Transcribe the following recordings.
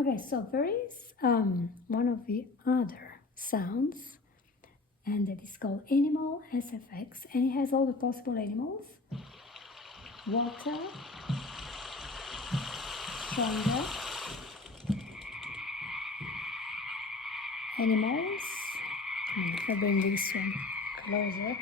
Okay, so there is one of the other sounds, and that is called Animal SFX, and it has all the possible animals: water, stronger, animals. If I bring this one closer,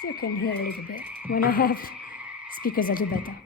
so you can hear a little bit. When I have speakers, I do better.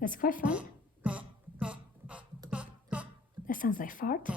That's quite fun. That sounds like fart.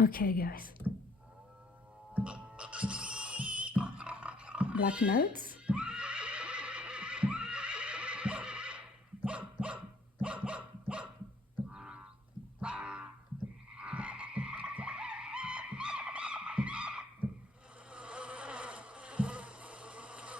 Okay, guys. Black notes.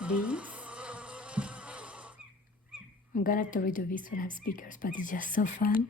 These. I'm gonna have to redo this when I have speakers, but it's just so fun.